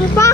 tumpah.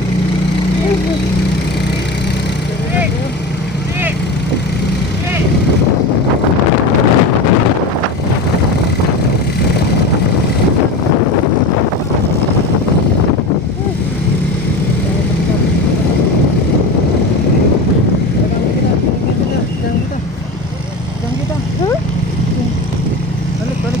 Balik.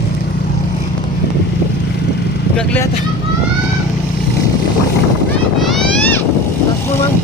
Gak kelihatan. Tasmu bang,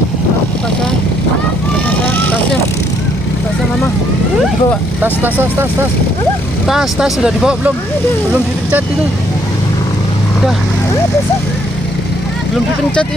tasnya mama. Udah dibawa. Tas sudah dibawa belum? Belum dipencet itu. Udah. Belum dipencet ini.